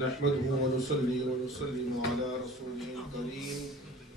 نحمده ونصلي ونسلم على رسوله الكريم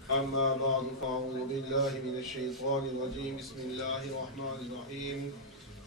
أما بعد فأعوذ بالله من الشيطان الرجيم بسم الله الرحمن الرحيم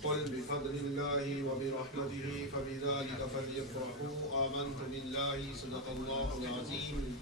قل بفضل الله وبرحمته فبذلك فليفرحوا آمنت بالله صدق الله العظيم.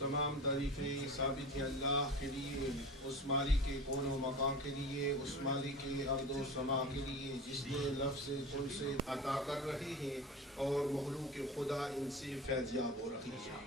تمام تعریفیں ثابت ہیں اللہ کے لیے، اس مالک کے کون و مقام کے لیے، اس مالک کے ارض و سما کے لیے جس نے لفظ کل سے عطا کر رہے ہیں اور مخلوق خدا ان سے فیضیاب ہو رہی ہے.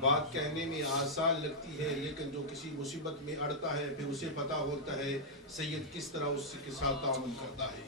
بات کہنے میں آسان لگتی ہے لیکن جو کسی مصیبت میں اڑتا ہے پھر اسے پتہ ہوتا ہے سید کس طرح اس کے ساتھ تعامل کرتا ہے.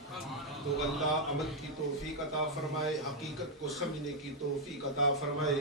تو اللہ عمل کی توفیق عطا فرمائے، حقیقت کو سمجھنے کی توفیق عطا فرمائے.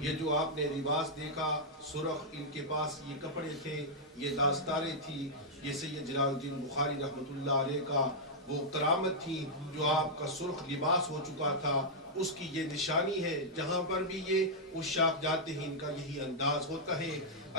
یہ جو آپ نے لباس دیکھا سرخ، ان کے پاس یہ کپڑے تھے، یہ داستاریں تھی، یہ سید جلال الدین بخاری رحمۃ اللہ علیہ کا وہ کرامت تھی جو آپ کا سرخ لباس ہو چکا تھا. اس کی یہ نشانی ہے، جہاں پر بھی یہ اس شاپ جاتے ہیں ان کا یہی انداز ہوتا ہے.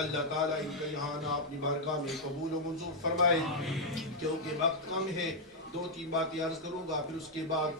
اللہ تعالیٰ ان کا یہاں اپنی بارگاہ میں قبول و منظور فرمائے. کیونکہ وقت کم ہے، 2-3 باتیں عرض کروں گا، پھر اس کے بعد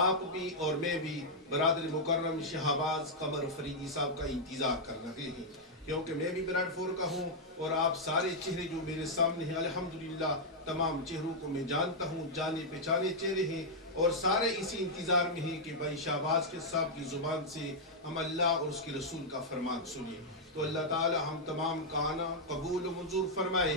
آپ بھی اور میں بھی برادر مکرم شہباز قمر فریدی صاحب کا انتظار کر رہے ہیں. کیونکہ میں بھی براڈ فور کا ہوں اور آپ سارے چہرے جو میرے سامنے ہیں الحمدللہ تمام چہروں کو میں جانتا ہوں، جانے پہچانے چہرے ہیں اور سارے اسی انتظار میں ہیں کہ بھائی شہباز کے صاحب کی زبان سے ہم اللہ اور اس کے رسول کا فرمان سنیں. تو اللہ تعالی ہم تمام کا آنا قبول و منظور فرمائے.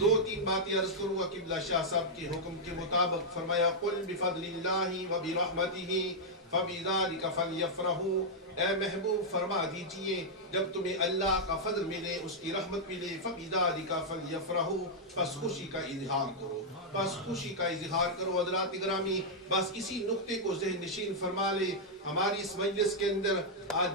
2-3 باتیں عرض کروں گا. قبلہ شاہ صاحب کے حکم کے مطابق فرمایا قل بفضل اللہ وبرحمتہ فبذلک فلیفرحوا. اے محبوب فرما دیجئے جب تمہیں اللہ کا فضل ملے، اس کی رحمت ملے، فبذلک فلیفرحوا، پس خوشی کا اظہار کرو، بس خوشی کا اظہار کرو. حضرات گرامی بس اسی نقطے کو ذہن نشین فرما لے. ہماری اس مجلس کے اندر آج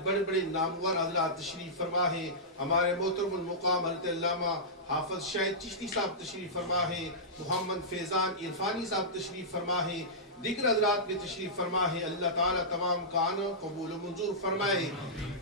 بڑے بڑے نامور حضرات تشریف فرما ہیں. ہمارے محترم المقام حضرت علامہ حافظ شاہد چشتی صاحب تشریف فرما ہیں، محمد فیضان عرفانی صاحب تشریف فرما ہیں، دیگر حضرات میں تشریف فرما ہے. اللہ تعالیٰ تمام کا آنا قبول و منظور فرمائے.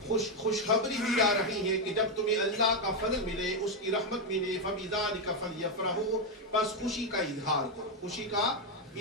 خوشخبری دی جا رہی ہے کہ جب تمہیں اللہ کا فضل ملے، اس کی رحمت ملے، فَبِذَلِكَ فَلْيَفْرَحُوا، پس خوشی کا اظہار کرو، خوشی کا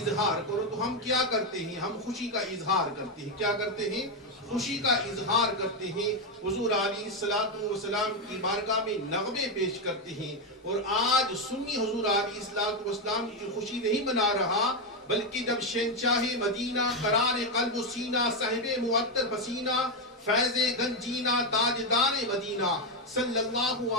اظہار کرو. تو ہم کیا کرتے ہیں؟ ہم خوشی کا اظہار کرتے ہیں. کیا کرتے ہیں؟ خوشی کا اظہار کرتے ہیں. حضور علیہ السلام کی بارگاہ میں نغمے پیش کرتے ہیں. اور آج سنی حضور علیہ السلام کی خوشی نہیں منا رہا، بلکہ جب شہنشاہ مدینہ، قرار قلب و سینہ، صاحب معطر پسینہ، فیض گنجینہ، تاجدار مدینہ صلی اللہ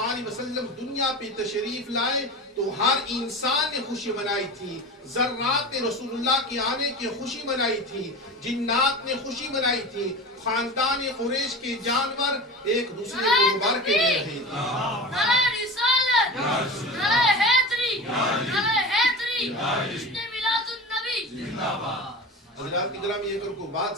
علیہ وسلم دنیا پہ تشریف لائے تو ہر انسان نے خوشی منائی تھی. ذرات نے رسول اللہ کے آنے کی خوشی منائی تھی، جنات نے خوشی منائی تھی، خاندان قریش کے جانور ایک دوسرے کو مبارکیں دے رہے تھے. نعرہ رسالت، نعرہ حیدری، نعرہ حیدری، جشن میلاد النبی زندہ باد. حضرات گرامی اگر کوئی بات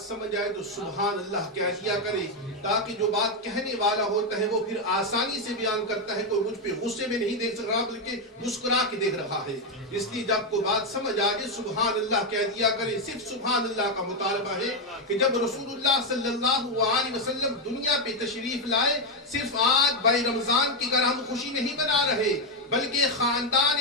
سمجھ آئے تو سبحان اللہ کہہ دیا کرے، تاکہ جو بات کہنے والا ہوتا ہے وہ پھر آسانی سے بیان کرتا ہے. کوئی مجھ پہ غصے میں نہیں دیکھ رہا بلکہ مسکرا کے دیکھ رہا ہے. اس لیے جب کوئی بات سمجھ آئے سبحان اللہ کہہ دیا کرے. صرف سبحان اللہ کا مطالبہ ہے کہ جب رسول اللہ صلی اللہ علیہ وسلم دنیا پہ تشریف لائے، صرف آج بائی رمضان کی اگر ہم خوشی نہیں منا رہے بلکہ خاندان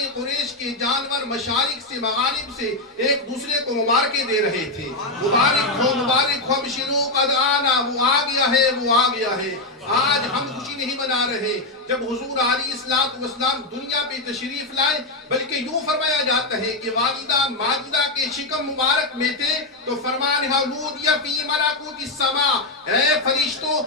قریش کے جانور مشارق سے مغارب سے ایک دوسرے کو مبارکیں دے رہے تھے. مبارک ہو بشرو قد آنا، وہ آ گیا ہے، وہ آ گیا ہے. آج ہم خوشی نہیں منا رہے جب حضور علیہ السلام دنیا پہ تشریف لائے، بلکہ یوں فرمایا جاتا ہے کہ والدہ ماجدہ کے شکم مبارک میں تھے تو فرمان حلود یا فی ملکوت السماء، اے فرشتوں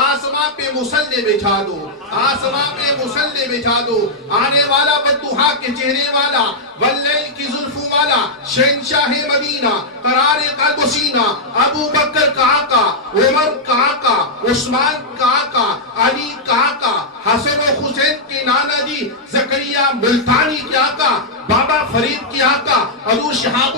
آسمان پہ مسلح بچھا دو، آسمان پہ مسلح بچھا دو. آنے والا بدوحا کے چہرے والا، واللیل کی زلفوں والا، شہنشاہ مدینہ، قرار قلب و سینہ، ابو بکر کا آقا، عمر کا آقا، عثمان کا آقا، علی کا آقا، حسن و حسین کے نانا جی زکریا ملتانی کے آقا، بابا فرید کے آقا، حضور شہاب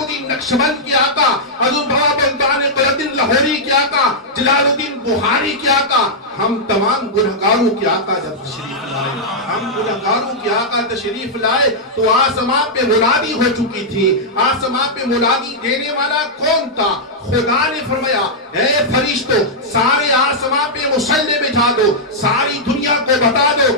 الدین نقشبند کے آقا، حضور بابا بندان قلدین لاہوری کے آقا، جلال الدین بخاری کے آقا. ہم تمام گنہگاروں کے آقا جب تشریف لائے، ہم گنہگاروں کے آقا تشریف لائے تو آسمان پہ منادی ہو چکی تھی. آسمان پہ منادی دینے والا کون تھا؟ خدا نے فرمایا اے فرشتوں سارے آسمان پہ مسلح بچھا دو، ساری دنیا کو بتا دو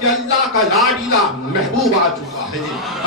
کہ اللہ کا لاڈیلا محبوب آ چکا ہے،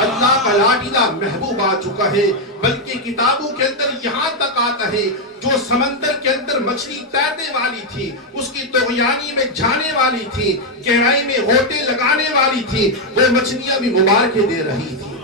اللہ کا لاڈیلا محبوب آ چکا ہے۔ بلکہ کتابوں کے اندر یہاں تک آتا ہے جو سمندر کے اندر مچھلی تیرنے والی تھی، اس کی طغیانی میں جانے والی تھی، گہرائی میں غوطے لگانے والی تھی، وہ مچھلیاں بھی مبارکیں دے رہی تھی۔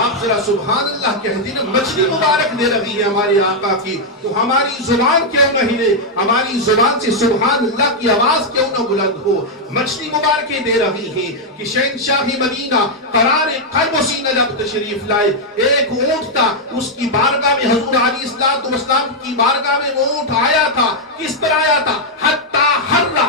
آپ ذرا سبحان اللہ کہہ دینا، مچھلی مبارک دے رہی ہے ہمارے آقا کی، تو ہماری زبان کیوں نہ ہلے، ہماری زبان سے سبحان اللہ کی آواز کیوں نہ بلند ہو۔ مچھلی مبارکیں دے رہی ہے کہ شہنشاہ مدینہ قرار قلب و سینہ جب تشریف لائے، ایک اونٹ تھا، اس کی بارگاہ میں حضور علیہ السلام کی بارگاہ میں وہ اونٹ آیا تھا۔ کس طرح آیا تھا؟ حتی حرہ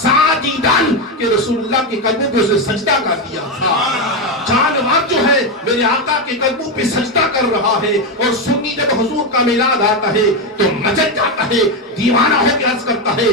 ساجدن، کہ رسول اللہ کے قدموں پہ اسے سجدہ کر دیا تھا۔ جانور جو ہے میرے آقا کے قدموں پہ سجدہ کر رہا ہے، اور سنی جب حضور کا میلاد آتا ہے تو مچل جاتا ہے، دیوانہ ہو کے عرض کرتا ہے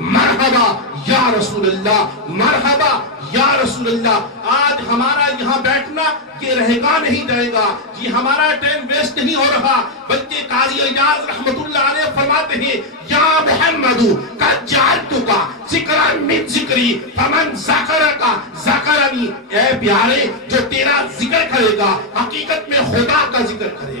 مرحبا یا رسول اللہ، مرحبا یا رسول اللہ۔ آج ہمارا یہاں بیٹھنا یہ رہے گا نہیں جائے گا، یہ ہمارا ٹائم ویسٹ نہیں ہو رہا، بلکہ قاضی اعجاز رحمت اللہ علیہ فرماتے ہیں یا محمد قد جعلتک ذکرا من ذکری فمن ذکرک ذکرنی، اے پیارے جو تیرا ذکر کرے گا حقیقت میں خدا کا ذکر کرے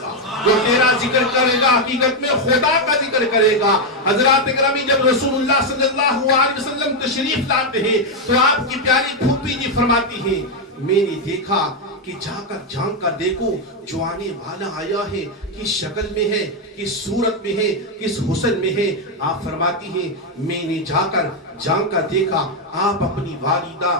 گا، جو تیرا ذکر کرے گا حقیقت میں خدا کا ذکر کرے گا۔ حضرات اکرامی جب رسول اللہ صلی اللہ علیہ وسلم تشریف لاتے ہیں تو آپ کی پیاری پھوپھی جی فرماتی ہیں میں نے دیکھا کہ جا کر جان کر دیکھو جو آنے والا آیا ہے کس شکل میں ہے، کس صورت میں ہے، کس حسن میں ہے۔ آپ فرماتی ہیں میں نے جا کر جان کر دیکھا آپ اپنی والدہ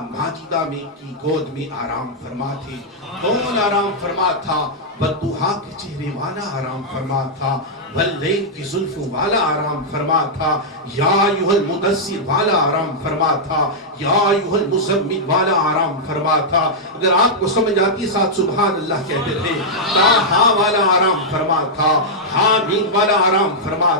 ماجدہ میں کی گود میں آرام فرما تھے۔ کون آرام فرما تھا؟ بدوہا کے چہرے والا آرام فرما تھا، واللیل کی زلفوں والا آرام فرما تھا، یا ایھا المدثر والا آرام فرما تھا، یا ایھا المزمل والا آرام فرما تھا۔ اگر آپ کو سمجھ آتی ساتھ سبحان اللہ کہتے تھے۔ طٰہٰ والا آرام فرما تھا، حامیم والا آرام فرما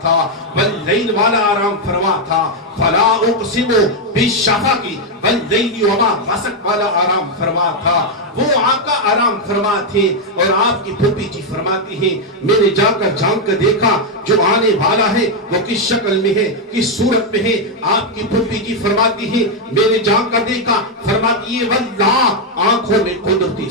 تھا، واللیل والا آرام فرما تھا، فلا اقسم بالشفق واللیل وما وسق والا آرام فرما تھا۔ وہ آقا آرام فرما تھے، اور آپ کی پھوپھی جی فرماتی ہیں میں نے جا کر جان کر دیکھا جو آنے والا ہے وہ کس شکل میں ہے، کس صورت میں ہے۔ آپ کی پھوپھی جی فرماتی ہیں میں نے جان کر دیکھا، فرماتی ہے واللہ آنکھوں میں قدرتی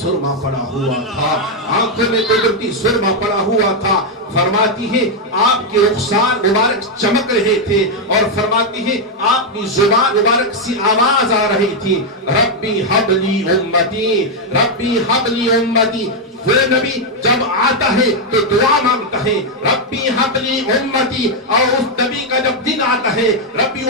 سرما پڑا ہوا تھا، آنکھوں میں قدرتی سرما پڑا ہوا تھا۔ فرماتی ہے آپ کے رخسار مبارک چمک رہے تھے، اور فرماتی ہے آپ کی زبان مبارک سی آواز آ رہی تھی ربی حبلی امتی، ربی حبلی امتی۔ وہ نبی جب آتا ہے تو دعا مانگتا ہے ربی حبلی امتی، اور اس نبی کا جب دن آتا ہے ربیع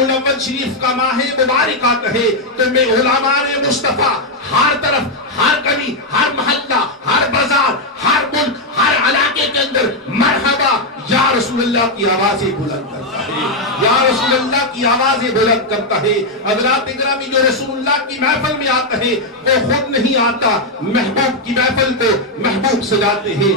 الاول شریف کا ماہ مبارک آتا ہے تو میں علماء مصطفیٰ ہر طرف، ہر گلی، ہر محلہ، ہر بازار، ہر ملک، ہر علاقے کے اندر مرحبا یا رسول اللہ کی آوازیں بلند کرتا ہے، یا رسول اللہ کی آوازیں بلند کرتا ہے۔ حضرات اکرامی جو رسول اللہ کی محفل میں آتا ہے وہ خود نہیں آتا، محبوب کی محفل کو محبوب سجاتے ہیں،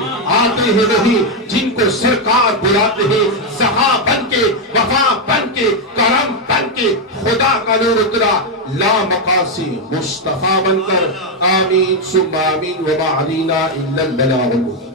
آتے ہیں وہی جن کو سرکار بلاتے ہیں، سخا بن کے، وفا بن کے، کرم بن کے، خدا کا نور اترا لا مقاسی مصطفیٰ بن کر۔ آمین ثم آمین وما علینا الا البلاغ المبین۔